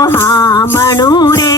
સોહામણું રે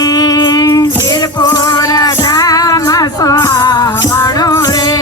વીરપુર ધામ સોહામણું રે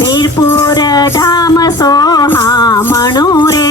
વીરપુર ધામ સોહામણું રે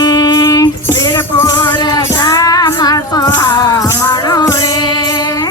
વીરપુર ધામ સોહામણું રે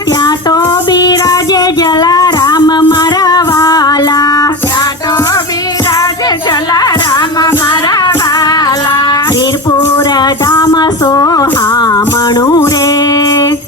ત્યાં તો બિરાજે જલારામ મારા વાલા ત્યાં તો બિરાજે જલારામ મારા વાલા વીરપુર ધામ સોહામણું રે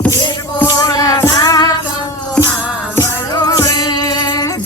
વીરપુર ધામ સોહામણું રે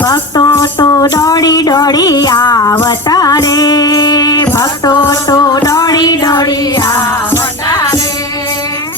ભક્તો તો દોડી દોડી આવતા રે ભક્તો તો દોડી દોડી આવતા રે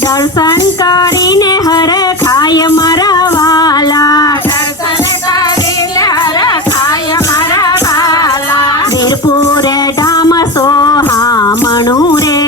દર્શન કરીને હર ખાય મારા વાલા દર્શન કરીને હરખાય મારા વાલા વીરપુર ધામ સોહામણું રે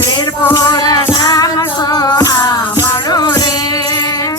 વીરપુર ધામ સોહામણું રે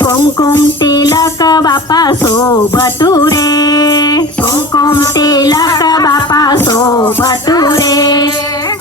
કુમકુમ તિલક બાપા શોભતું રે કુમકુમ તિલક બાપા શોભતું રે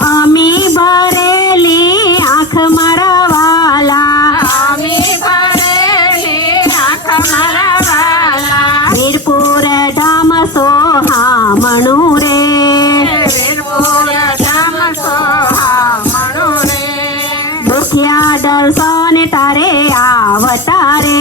અમી ભરેલી આંખ મારા વાલા અમી ભરેલી આંખ મારા વાલા વીરપુર ધામ સોહામણું રે વીરપુર ધામ સોહામણું રે દુખિયા દર્શન તારે આવતા રે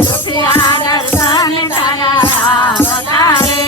દુખિયા દર્શન તારા આવતા રે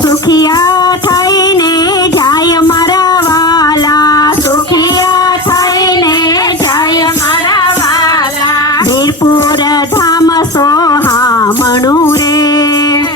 સુખિયા થઈને જાય મારા વાલા સુખિયા થઈને જાય મારા વાલા વીરપુર ધામ સોહામણું રે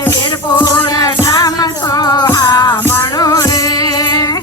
વીરપુર ધામ સોહામણું રે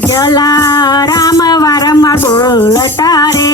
જલારામ વારંવાર બોલતા રે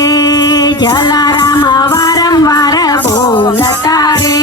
જલારામ વારંવાર બોલતા રે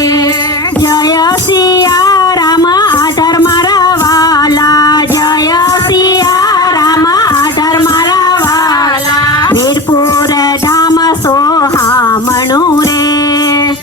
જય સિયારામ આધાર મારા વાલા જય સિયારામ આધાર મારા વાલા વીરપુર ધામ સોહામણું રે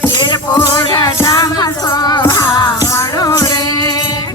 વીરપુર ધામ સોહામણું રે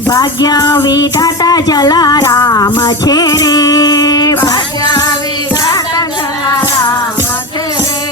ભાગ્ય વિધાતા જલારામ છે રે ભાગ્ય વિધાતા જલારામ છે રે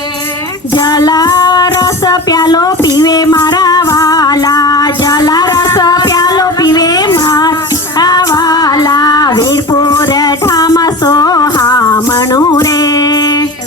જલારસ પ્યાલો પીવે મારા વાલા જલારસ પ્યાલો પીવે મારા વાલા વીરપુર ધામ સોહામણું રે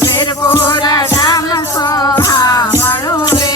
વીરપુર ધામ સોહામણું રે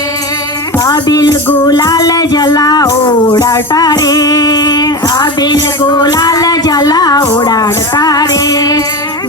અબિલ ગુલાલ જલા ઓડાડતા રે અબિલ ગુલાલ જલા ઓડાડતા રે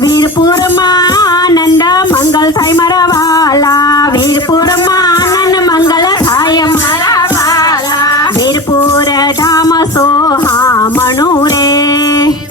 વીરપુરમાં આનંદ મંગલ થાય મારા વાલા વીરપુરમાં આનંદ મંગલ થાય મારા વાલા વીરપુર ધામ સોહામણું રે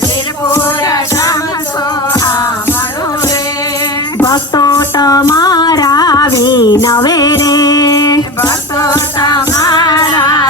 વીરપુર ધામ સોહામણું રે ભક્તો તમારા વિનવે રે ભક્તો તમારા